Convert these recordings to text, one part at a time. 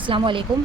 अस्सलाम वालेकुम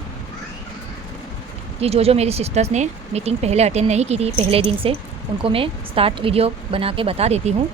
जी। जो मेरी सिस्टर्स ने मीटिंग पहले अटेंड नहीं की थी पहले दिन से, उनको मैं स्टार्ट वीडियो बना के बता देती हूँ।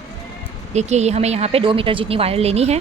देखिए, ये हमें यहाँ पे 2 मीटर जितनी वायर लेनी है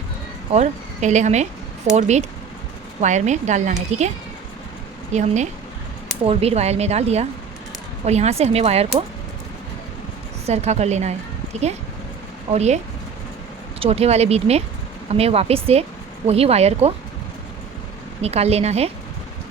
और पहले हमें 4 बीड वायर में डालना है। ठीक है, ये हमने 4 बीड वायर में डाल दिया और यहाँ से हमें वायर को सरखा कर लेना है। ठीक है, और ये चौथे वाले बीड में हमें वापस से वही वायर को निकाल लेना है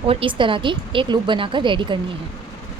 और इस तरह की एक लूप बनाकर रेडी करनी है।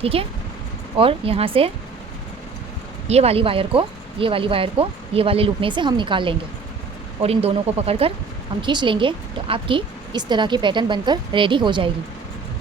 ठीक है, और यहाँ से ये वाली वायर को ये वाले लूप में से हम निकाल लेंगे और इन दोनों को पकड़कर हम खींच लेंगे तो आपकी इस तरह की पैटर्न बनकर रेडी हो जाएगी।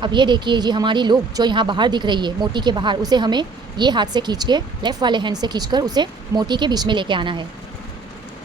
अब ये देखिए जी, हमारी लूप जो यहाँ बाहर दिख रही है मोती के बाहर, उसे हमें ये हाथ से खींच के, लेफ़्ट वाले हैंड से खींचकर उसे मोती के बीच में लेके आना है।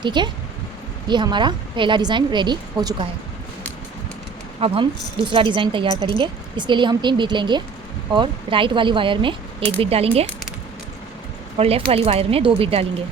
ठीक है, ये हमारा पहला डिज़ाइन रेडी हो चुका है। अब हम दूसरा डिज़ाइन तैयार करेंगे। इसके लिए हम 3 बीट लेंगे और राइट वाली वायर में 1 बीट डालेंगे और लेफ़्ट वाली वायर में 2 बीट डालेंगे।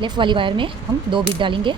लेफ़्ट वाली वायर में हम 2 बीट डालेंगे।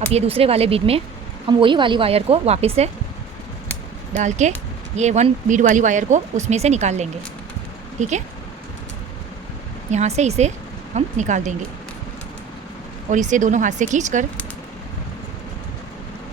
अब ये दूसरे वाले बीट में हम वही वाली वायर को वापस से डाल के ये 1 बीट वाली वायर को उसमें से निकाल लेंगे। ठीक है, यहाँ से इसे हम निकाल देंगे और इसे दोनों हाथ से खींचकर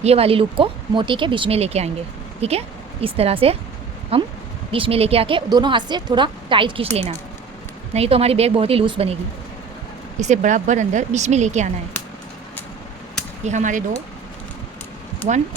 ये वाली लूप को मोती के बीच में लेके आएंगे। ठीक है, इस तरह से हम बीच में लेके आके दोनों हाथ से थोड़ा टाइट खींच लेना, नहीं तो हमारी बैग बहुत ही लूज बनेगी। इसे बराबर अंदर बीच में लेके आना है। ये हमारे 1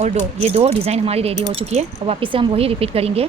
और 2 ये 2 डिज़ाइन हमारी रेडी हो चुकी है। और वापस से हम वही रिपीट करेंगे।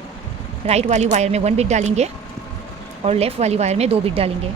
राइट वाली वायर में 1 बीट डालेंगे और लेफ़्ट वाली वायर में 2 बीट डालेंगे।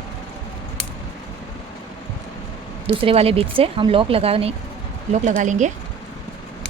दूसरे वाले बीट से हम लॉक लगा लेंगे।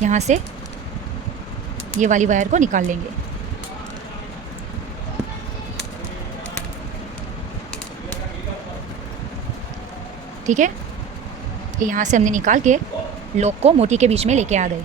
यहाँ से ये वाली वायर को निकाल लेंगे। ठीक है, ये यहाँ से हमने निकाल के लॉक को मोती के बीच में लेके आ गए।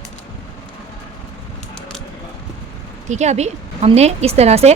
ठीक है, अभी हमने इस तरह से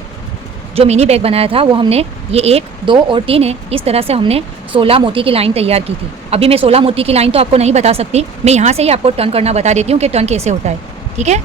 जो मिनी बैग बनाया था वो हमने ये 1, 2 और 3 है, इस तरह से हमने 16 मोती की लाइन तैयार की थी। अभी मैं 16 मोती की लाइन तो आपको नहीं बता सकती, मैं यहाँ से ही आपको टर्न करना बता देती हूँ कि टर्न कैसे होता है। ठीक है,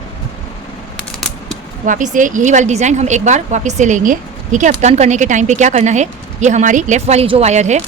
वापस से यही वाली डिज़ाइन हम एक बार वापस से लेंगे। ठीक है, अब टर्न करने के टाइम पे क्या करना है, ये हमारी लेफ़्ट वाली जो वायर है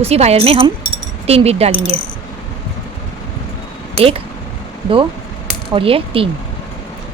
उसी वायर में हम 3 बीट डालेंगे। 1, 2 और ये 3।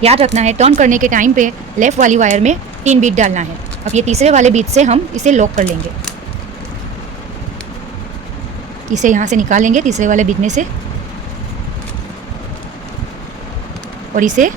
याद रखना है, टर्न करने के टाइम पे लेफ़्ट वाली वायर में 3 बीट डालना है। अब ये तीसरे वाले बीट से हम इसे लॉक कर लेंगे। इसे यहाँ से निकाल लेंगे तीसरे वाले बीट में से और इसे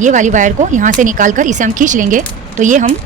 ये वाली वायर को यहाँ से निकाल कर इसे हम खींच लेंगे तो ये हम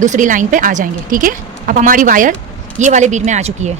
दूसरी लाइन पे आ जाएंगे। ठीक है, अब हमारी वायर ये वाले बीट में आ चुकी है।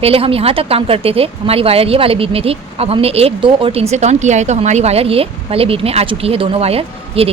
पहले हम यहाँ तक काम करते थे, हमारी वायर ये वाले बीट में थी। अब हमने 1, 2 और 3 से टर्न किया है तो हमारी वायर ये वाले बीट में आ चुकी है। दोनों वायर ये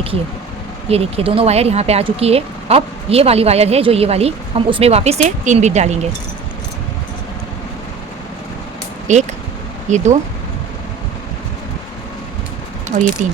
देखिए दोनों वायर यहाँ पे आ चुकी है। अब ये वाली वायर है जो ये वाली, हम उसमें वापस से 3 बीट डालेंगे। 1, ये 2 और ये 3।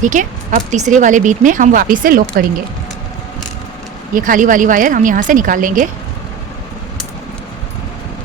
ठीक है, अब तीसरे वाले बीट में हम वापस से लॉक करेंगे। ये खाली वाली वायर हम यहाँ से निकाल लेंगे।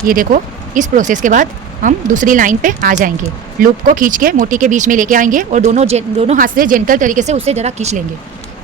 ये देखो, इस प्रोसेस के बाद हम दूसरी लाइन पे आ जाएंगे। लूप को खींच के मोती के बीच में लेके आएंगे और दोनों हाथ से जेंटल तरीके से उससे ज़रा खींच लेंगे।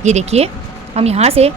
ये देखिए, हम यहाँ से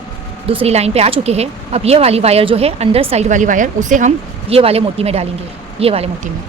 दूसरी लाइन पे आ चुके हैं। अब ये वाली वायर जो है अंदर साइड वाली वायर, उसे हम ये वाले मोती में डालेंगे, ये वाले मोती में।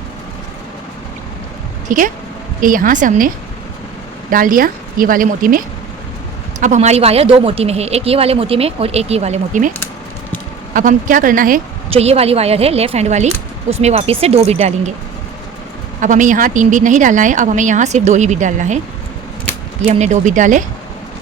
ठीक है, ये यहाँ से हमने डाल दिया ये वाले मोती में। अब हमारी वायर 2 मोती में है, एक ये वाले मोती में और एक ये वाले मोती में। अब हम क्या करना है, जो ये वाली वायर है लेफ़्ट हैंड वाली, उसमें वापस से 2 बीट डालेंगे। अब हमें यहाँ 3 बीट नहीं डालना है, अब हमें यहाँ सिर्फ 2 ही बीट डालना है। ये हमने 2 बीट डाले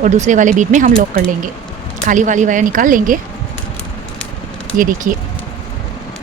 और दूसरे वाले बीट में हम लॉक कर लेंगे। खाली वाली वायर निकाल लेंगे। ये देखिए,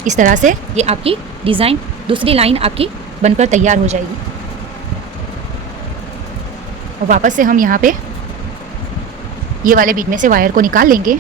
इस तरह से ये आपकी डिज़ाइन, दूसरी लाइन आपकी बनकर तैयार हो जाएगी। और वापस से हम यहाँ पे ये वाले बीट में से वायर को निकाल लेंगे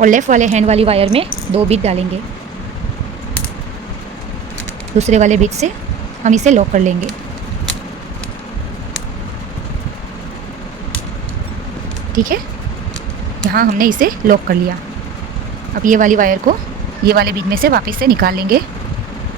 और लेफ़्ट वाले हैंड वाली वायर में 2 बीट डालेंगे। दूसरे वाले बीट से हम इसे लॉक कर लेंगे। ठीक है, यहाँ हमने इसे लॉक कर लिया। अब ये वाली वायर को ये वाले बीच में से वापस से निकाल लेंगे।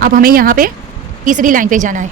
अब हमें यहाँ पे तीसरी लाइन पे जाना है।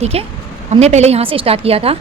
ठीक है, हमने पहले यहाँ से स्टार्ट किया था।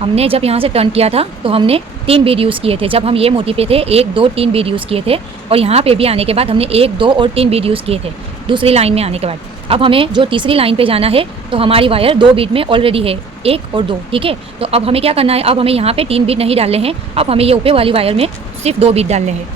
हमने जब यहाँ से टर्न किया था तो हमने 3 बीट यूज़ किए थे। जब हम ये मोती पे थे 1 2 3 बीट यूज़ किए थे, और यहाँ पे भी आने के बाद हमने 1 2 और 3 बीट यूज़ किए थे दूसरी लाइन में आने के बाद। अब हमें जो तीसरी लाइन पे जाना है तो हमारी वायर 2 बीट में ऑलरेडी है, 1 और 2। ठीक है, तो अब हमें क्या करना है, अब हमें यहाँ पे 3 बीट नहीं डालने हैं, अब हमें ये ऊपर वाली वायर में सिर्फ 2 बीट डालने हैं,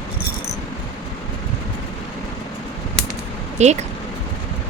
1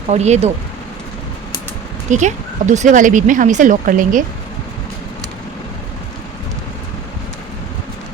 और ये 2। ठीक है, अब दूसरे वाले बीट में हम इसे लॉक कर लेंगे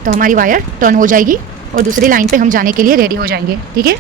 तो हमारी वायर टर्न हो जाएगी और दूसरी लाइन पे हम जाने के लिए रेडी हो जाएंगे। ठीक है,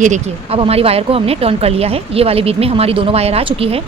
ये देखिए अब हमारी वायर को हमने टर्न कर लिया है। ये वाले बीट में हमारी दोनों वायर आ चुकी है।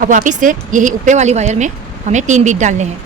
अब वापस से यही ऊपर वाली वायर में हमें 3 बीट डालने हैं,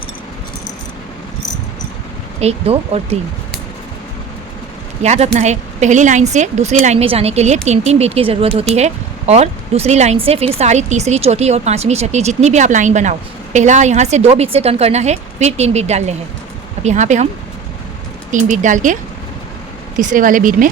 1 2 और 3। याद रखना है, पहली लाइन से दूसरी लाइन में जाने के लिए 3 बीट की ज़रूरत होती है, और दूसरी लाइन से फिर सारी तीसरी चौथी और पाँचवीं छठी जितनी भी आप लाइन बनाओ, पहला यहाँ से 2 बीट से टर्न करना है, फिर 3 बीट डालने हैं। अब यहाँ पे हम 3 बीट डाल के तीसरे वाले बीट में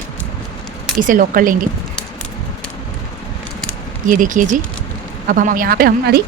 इसे लॉक कर लेंगे। ये देखिए जी, अब हम यहाँ पे हमारी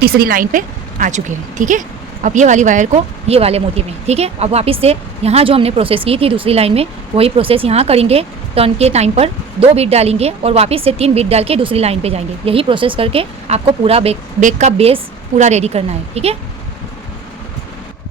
तीसरी लाइन पे आ चुके हैं। ठीक है, अब ये वाली वायर को ये वाले मोती में, ठीक है, अब वापस से यहाँ जो हमने प्रोसेस की थी दूसरी लाइन में वही प्रोसेस यहाँ करेंगे। टर्न के टाइम पर 2 बीट डालेंगे और वापस से 3 बीट डाल के दूसरी लाइन पे जाएंगे। यही प्रोसेस करके आपको पूरा बैग का बेस पूरा रेडी करना है। ठीक है,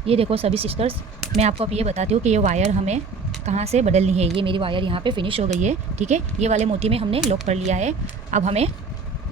ये देखो सभी सिस्टर्स, मैं आपको अब ये बताती हूँ कि ये वायर हमें कहाँ से बदलनी है। ये मेरी वायर यहाँ पे फिनिश हो गई है। ठीक है, ये वाले मोती में हमने लॉक कर लिया है। अब हमें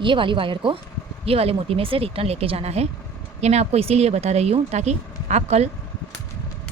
ये वाली वायर को ये वाले मोती में से रिटर्न लेके जाना है। ये मैं आपको इसीलिए बता रही हूँ ताकि आप कल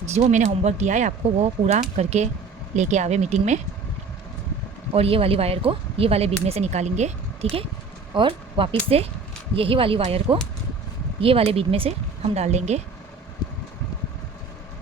जो मैंने होमवर्क दिया है आपको वो पूरा करके लेके आवे मीटिंग में। और ये वाली वायर को ये वाले बीच में से निकालेंगे। ठीक है, और वापस से यही वाली वायर को ये वाले बीच में से हम डाल देंगे।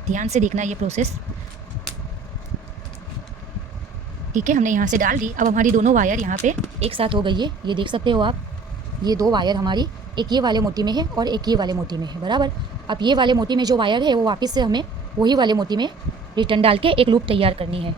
ध्यान से देखना ये प्रोसेस। ठीक है, हमने यहाँ से डाल दी। अब हमारी दोनों वायर यहाँ पे एक साथ हो गई है। ये देख सकते हो आप, ये 2 वायर हमारी एक ये वाले मोती में है और एक ये वाले मोती में है, बराबर। अब ये वाले मोती में जो वायर है वो वापस से हमें वही वाले मोती में रिटर्न डाल के एक लूप तैयार करनी है।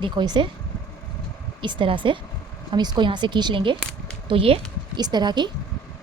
देखो इसे इस तरह से हम इसको यहाँ से खींच लेंगे तो ये इस तरह की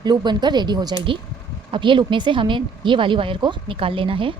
लूप बनकर रेडी हो जाएगी। अब ये लूप में से हमें ये वाली वायर को निकाल लेना है।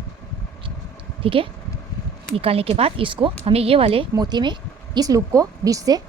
ठीक है, निकालने के बाद इसको हमें ये वाले मोती में इस लूप को बीच से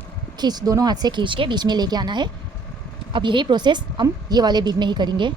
दोनों हाथ से खींच के बीच में लेके आना है। अब यही प्रोसेस हम ये वाले बीच में ही करेंगे।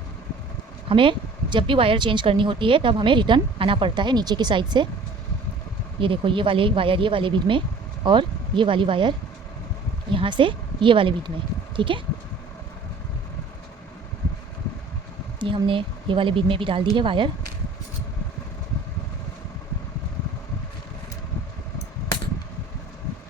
हमें जब भी वायर चेंज करनी होती है तब हमें रिटर्न आना पड़ता है नीचे की साइड से। ये देखो ये वाले वायर ये वाले बीच में और ये वाली वायर यहाँ से ये वाले बीच में। ठीक है, ये हमने ये वाले बीच में भी डाल दी है वायर।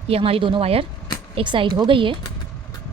ये हमारी दोनों वायर एक साइड हो गई है।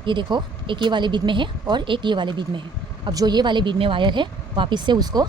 ये देखो एक ये वाले बीच में है और एक ये वाले बीच में है। अब जो ये वाले बीच में वायर है वापस से उसको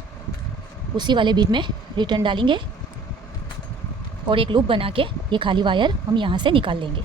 उसी वाले बीच में रिटर्न डालेंगे और एक लूप बना के ये खाली वायर हम यहाँ से निकाल लेंगे।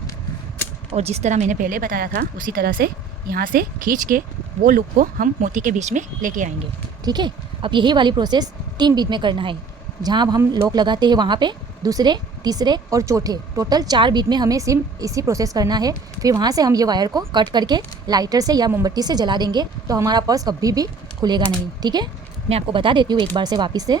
और जिस तरह मैंने पहले बताया था उसी तरह से यहाँ से खींच के वो लूप को हम मोती के बीच में लेके आएंगे। ठीक है, अब यही वाली प्रोसेस 3 बीच में करना है। जहाँ हम लॉक लगाते हैं वहाँ पे दूसरे तीसरे और चौथे टोटल 4 बीट में हमें सिर्फ इसी प्रोसेस करना है। फिर वहाँ से हम ये वायर को कट करके लाइटर से या मोमबत्ती से जला देंगे तो हमारा पर्स कभी भी खुलेगा नहीं। ठीक है, मैं आपको बता देती हूँ एक बार से वापस से।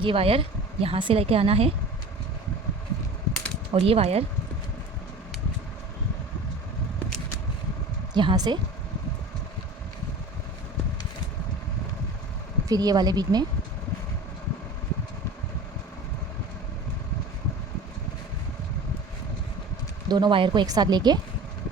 ये वायर यहाँ से लेके आना है और ये वायर यहाँ से, फिर ये वाले बीच में, दोनों वायर को एक साथ लेके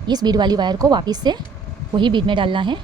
इस बीड वाली वायर को वापस से वही बीड में डालना है।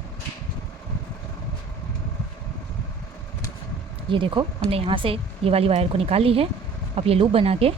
ये देखो हमने यहाँ से ये वाली वायर को निकाल ली है। अब ये लूप बना के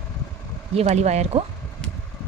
ये वाली वायर को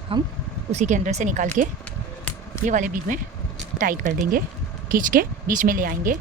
हम उसी के अंदर से निकाल के ये वाले बीच में टाइट कर देंगे, खींच के बीच में ले आएंगे।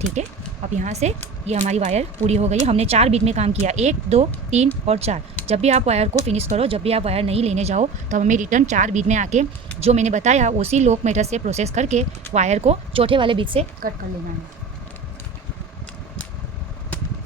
ठीक है, अब यहाँ से ये हमारी वायर पूरी हो गई। हमने 4 बीट में काम किया, 1 2 3 और 4। जब भी आप वायर को फिनिश करो, जब भी आप वायर नहीं लेने जाओ तो हमें रिटर्न 4 बीट में आके जो मैंने बताया उसी लॉक मेथड से प्रोसेस करके वायर को चौथे वाले बीट से कट कर लेना है।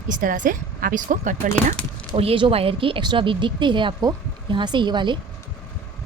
इस तरह से आप इसको कट कर लेना। और ये जो वायर की एक्स्ट्रा बीट दिखती है आपको यहाँ से ये वाले,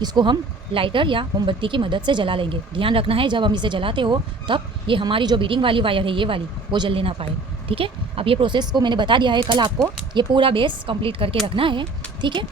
इसको हम लाइटर या मोमबत्ती की मदद से जला लेंगे। ध्यान रखना है जब हम इसे जलाते हो तब ये हमारी जो बीडिंग वाली वायर है ये वाली वो जलने ना पाए, ठीक है। अब ये प्रोसेस को मैंने बता दिया है, कल आपको ये पूरा बेस कंप्लीट करके रखना है, ठीक है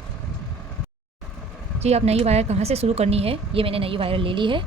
जी। अब नई वायर कहाँ से शुरू करनी है, ये मैंने नई वायर ले ली है।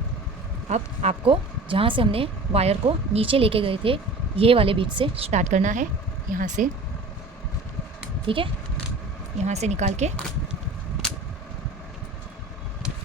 अब आपको जहाँ से हमने वायर को नीचे लेके गए थे ये वाले बीच से स्टार्ट करना है, यहाँ से, ठीक है। यहाँ से निकाल के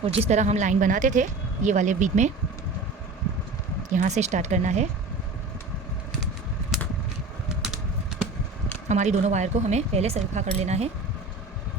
और जिस तरह हम लाइन बनाते थे ये वाले बीच में यहाँ से स्टार्ट करना है। हमारी दोनों वायर को हमें पहले सरखा कर लेना है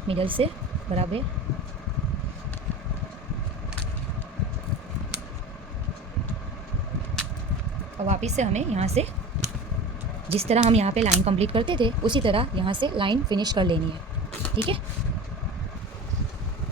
मिडल से बराबर। और वापस से हमें यहाँ से जिस तरह हम यहाँ पे लाइन कंप्लीट करते थे उसी तरह यहाँ से लाइन फिनिश कर लेनी है, ठीक है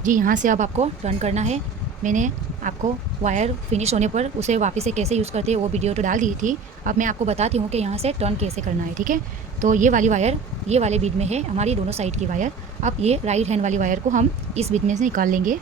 जी। यहाँ से अब आपको टर्न करना है। मैंने आपको वायर फिनिश होने पर उसे वापस से कैसे यूज़ करते हैं वो वीडियो तो डाल दी थी। अब मैं आपको बताती हूँ कि यहाँ से टर्न कैसे करना है, ठीक है। तो ये वाली वायर ये वाले बीच में है हमारी दोनों साइड की वायर। अब ये राइट हैंड वाली वायर को हम इस बीच में से निकाल लेंगे,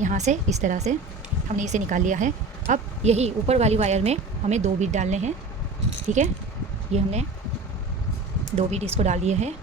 यहाँ से इस तरह से हमने इसे निकाल लिया है। अब यही ऊपर वाली वायर में हमें 2 बीट डालने हैं, ठीक है। ये हमने 2 बीट इसको डाल दिए हैं।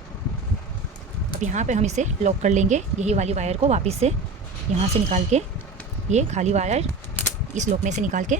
अब यहाँ पे हम इसे लॉक कर लेंगे, यही वाली वायर को वापस से यहाँ से निकाल के ये खाली वायर इस लॉक में से निकाल के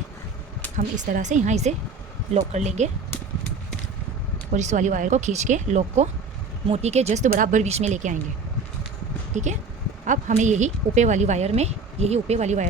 हम इस तरह से यहाँ इसे लॉक कर लेंगे और इस वाली वायर को खींच के लॉक को मोती के जस्ट बराबर बीच में लेके आएंगे, ठीक है। अब हमें यही ऊपर वाली वायर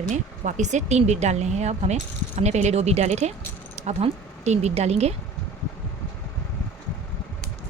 में वापस से 3 बीट डालने हैं। अब हमने पहले 2 बीट डाले थे, अब हम 3 बीट डालेंगे,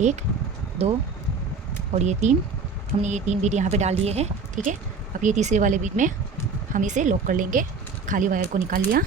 1 2 और ये 3। हमने ये 3 बीट यहाँ पे डाल दिए हैं, ठीक है। अब ये तीसरे वाले बीट में हम इसे लॉक कर लेंगे, खाली वायर को निकाल लिया,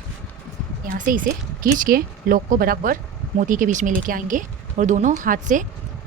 यहाँ से इसे खींच के लॉक को बराबर मोती के बीच में लेके आएंगे और दोनों हाथ से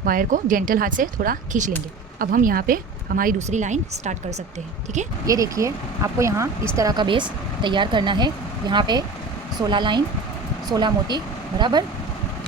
वायर को जेंटल हाथ से थोड़ा खींच लेंगे। अब हम यहाँ पे हमारी दूसरी लाइन स्टार्ट कर सकते हैं, ठीक है। ये देखिए आपको यहाँ इस तरह का बेस तैयार करना है। यहाँ पे 16 लाइन 16 मोती बराबर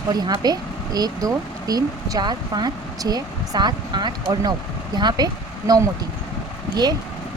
और यहाँ पे 1 2 3 4 5 6 7 8 और 9, यहाँ पे 9 मोती। ये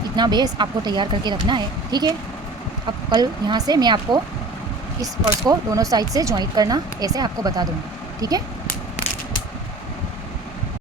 इतना बेस आपको तैयार करके रखना है, ठीक है। अब कल यहाँ से मैं आपको इस पर्स को दोनों साइड से जॉइंट करना ऐसे आपको बता दूँगी, ठीक है।